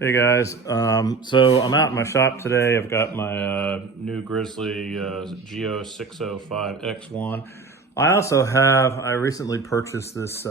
Hey guys, so I'm out in my shop today. I've got my new Grizzly G0605X1. I recently purchased this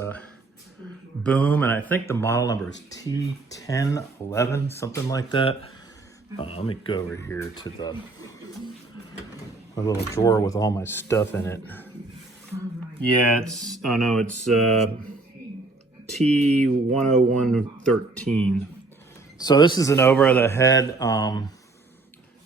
boom, and I think the model number is T10113, something like that. Let me go over here to my little drawer with all my stuff in it. Yeah, it's T10113. So this is an over-the-head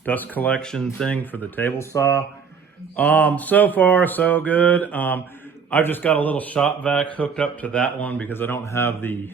dust collection thing for the table saw. So far, so good. I've just got a little shop vac hooked up to that one because I don't have the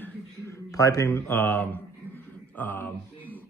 piping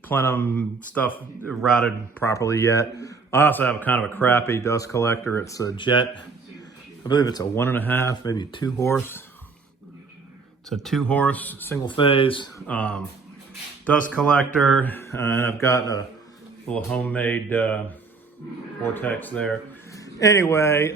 plenum stuff routed properly yet. I also have kind of a crappy dust collector. It's a Jet. I believe it's a 1.5, maybe 2 horse. It's a 2 horse, single phase. Dust collector, and I've got a little homemade vortex there. Anyway,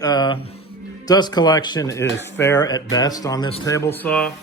dust collection is fair at best on this table saw,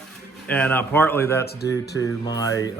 and partly that's due to my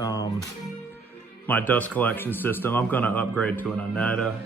my dust collection system. I'm going to upgrade to an Oneida.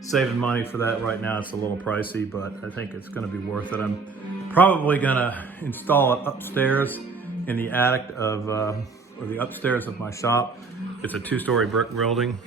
Saving money for that right now. It's a little pricey, but I think it's going to be worth it. I'm probably going to install it upstairs in the attic of or the upstairs of my shop. It's a 2-story brick building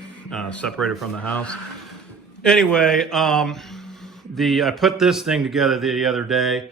separated from the house. Anyway, I put this thing together the other day,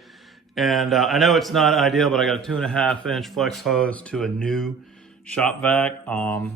and I know it's not ideal, but I got a 2.5-inch flex hose to a new shop vac. I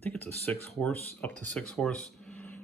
think it's a 6 horse, up to 6 horse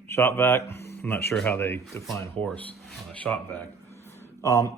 shop vac. I'm not sure how they define horse on a shop vac.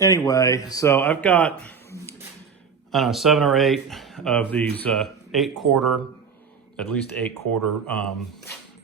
Anyway, so I've got, I don't know, 7 or 8 of these 8-quarter, at least 8-quarter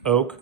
oak.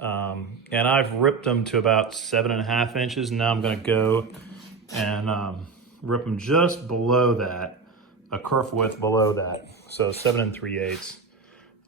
And I've ripped them to about 7.5 inches. Now I'm going to go and rip them just below that, a kerf width below that. So 7 3/8.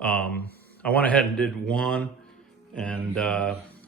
I went ahead and did one. And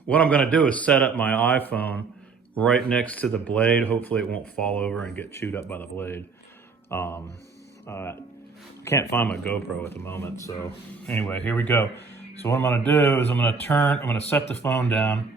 what I'm going to do is set up my iPhone right next to the blade. Hopefully it won't fall over and get chewed up by the blade. I can't find my GoPro at the moment, so anyway, here we go. So what I'm going to do is I'm going to set the phone down,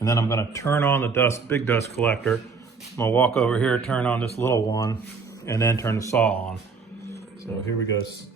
and then I'm going to turn on the big dust collector. I'm going to walk over here, turn on this little one, and then turn the saw on. So here we go. See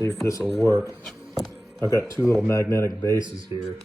if this will work. I've got 2 little magnetic bases here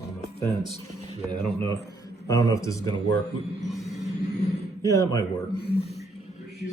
on the fence. Yeah, I don't know if this is going to work. Yeah, it might work.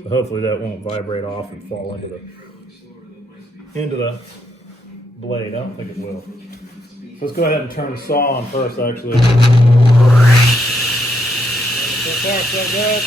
So hopefully that won't vibrate off and fall into the blade. I don't think it will. So let's go ahead and turn the saw on first, actually. So far, so good.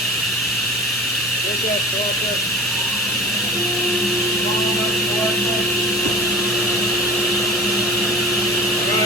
Big dust collector.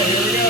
Here we go.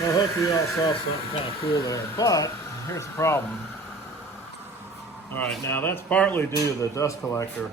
Well, hopefully y'all saw something kind of cool there. But here's the problem. All right, now that's partly due to the dust collector.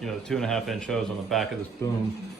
You know, the 2.5 inch hose on the back of this boom.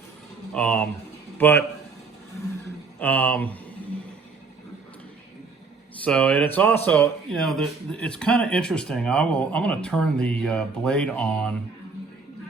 So, and it's also, you know, it's kind of interesting. I'm going to turn the blade on.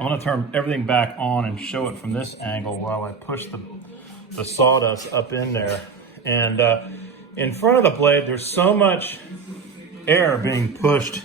I'm going to turn everything back on and show it from this angle while I push the sawdust up in there. And in front of the blade, there's so much air being pushed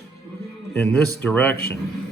in this direction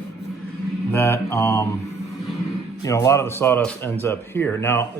that, you know, a lot of the sawdust ends up here. Now,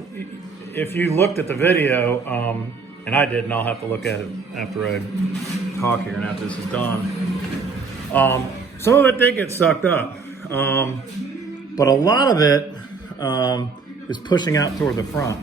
if you looked at the video, and I did, and I'll have to look at it after I talk here and after this is done, some of it did get sucked up. But a lot of it is pushing out toward the front,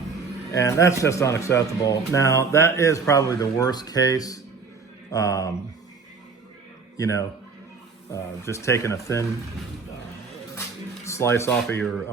and that's just unacceptable. Now, that is probably the worst case, you know, just taking a thin slice off of your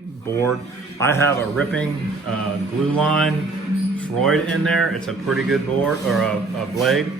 board. I have a ripping glue line Freud in there. It's a pretty good board, or a blade.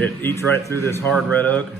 It eats right through this hard red oak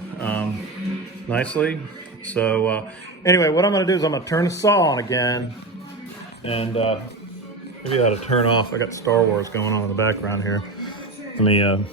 nicely. So anyway, what I'm going to do is I'm going to turn the saw on again, and maybe I ought to turn off. I got Star Wars going on in the background here. Let me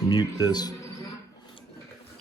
mute this.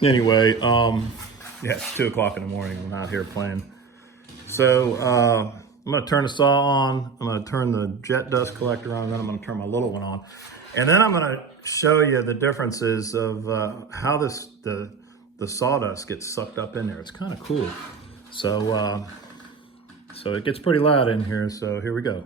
Anyway, yeah, it's 2 o'clock in the morning. I'm out here playing. So I'm going to turn the saw on. I'm going to turn the jet dust collector on, and then I'm going to turn my little one on. And then I'm going to show you the differences of how the sawdust gets sucked up in there. It's kind of cool. So so it gets pretty loud in here. So here we go.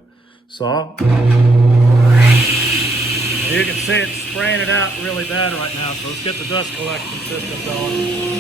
Saw. You can see it's spraying it out really bad right now. So let's get the dust collection system going.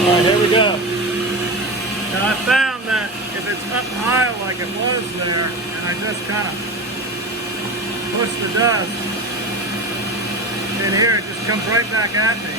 All right, here we go. Now I found that if it's up high like it was there, and I just kind of push the dust in here, it just comes right back at me.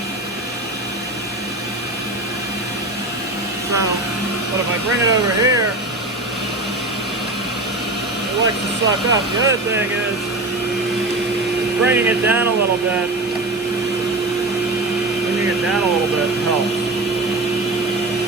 So, but if I bring it over here, it likes to suck up. The other thing is bringing it down a little bit. Bringing it down a little bit helps.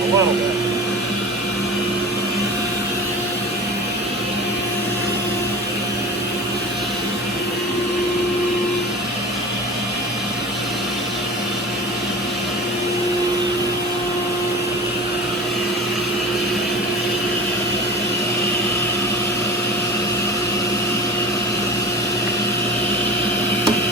A little bit.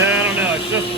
Yeah, I don't know. It's just,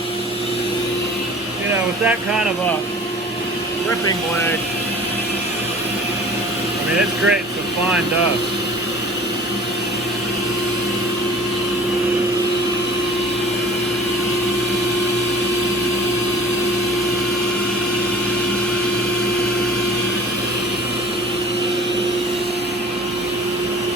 you know, with that kind of a ripping blade, I mean, it's great, some fine dust.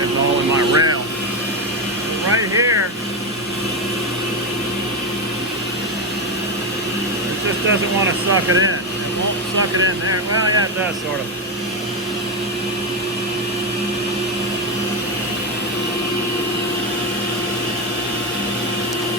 It's all in my rail. Right here, just doesn't want to suck it in. It won't suck it in there. Well, yeah, it does, sort of.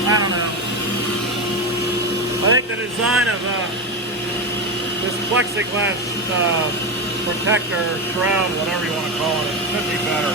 I don't know. I think the design of this plexiglass protector, shroud, whatever you want to call it, could be better.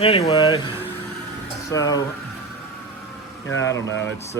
Anyway, so yeah, I don't know. It's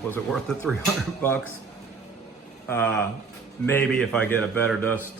was it worth the $300? Maybe if I get a better dust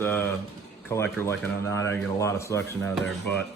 collector like an Oneida, I get a lot of suction out of there. But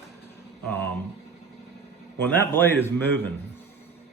when that blade is moving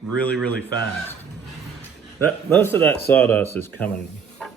really, really fast, most of that sawdust is coming,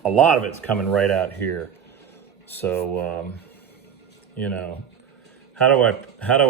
a lot of it's coming right out here. So, you know, how do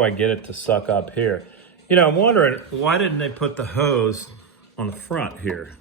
I get it to suck up here? You know, I'm wondering, why didn't they put the hose on the front here?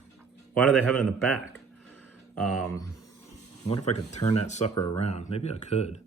Why do they have it in the back? I wonder if I could turn that sucker around. Maybe I could.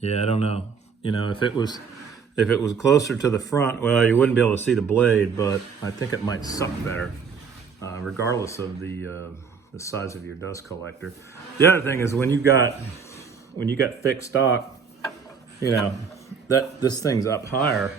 Yeah, I don't know. You know, if it was closer to the front, well, you wouldn't be able to see the blade, but I think it might suck better, regardless of the size of your dust collector. The other thing is when you got thick stock, you know, this thing's up higher,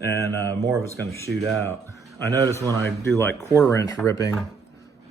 and more of it's going to shoot out. I notice when I do like 1/4 inch ripping,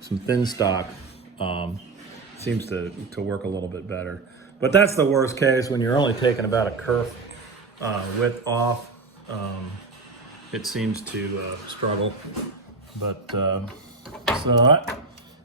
some thin stock seems to work a little bit better. But that's the worst case when you're only taking about a kerf width off. It seems to struggle. But so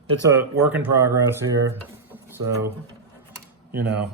it's a work in progress here. So, you know,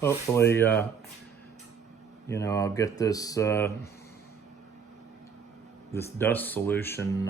hopefully, you know, I'll get this this dust solution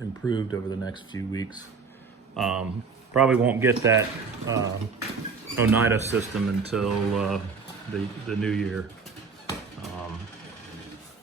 improved over the next few weeks. Probably won't get that Oneida system until the new year.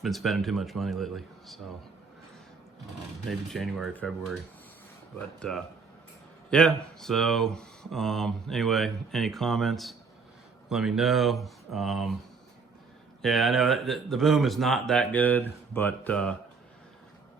Been spending too much money lately, so maybe January, February. But yeah, so anyway, any comments, let me know. Yeah, I know that the boom is not that good, but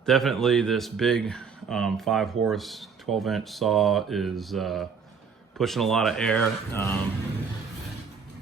definitely this big 5-horse 12-inch saw is pushing a lot of air,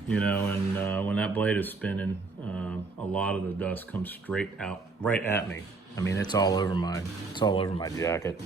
you know, and when that blade is spinning, a lot of the dust comes straight out right at me. I mean, it's all over my jacket,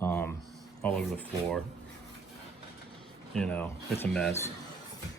all over the floor. You know, it's a mess.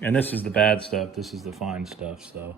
And this is the bad stuff. This is the fine stuff. So,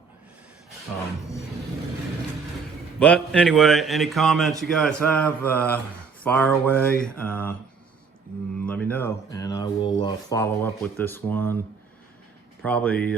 but anyway, any comments you guys have, fire away. Let me know, and I will follow up with this one. Probably,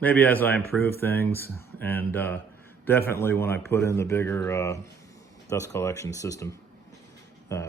maybe as I improve things, and definitely when I put in the bigger dust collection system,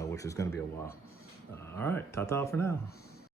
which is going to be a while. All right, ta-ta for now.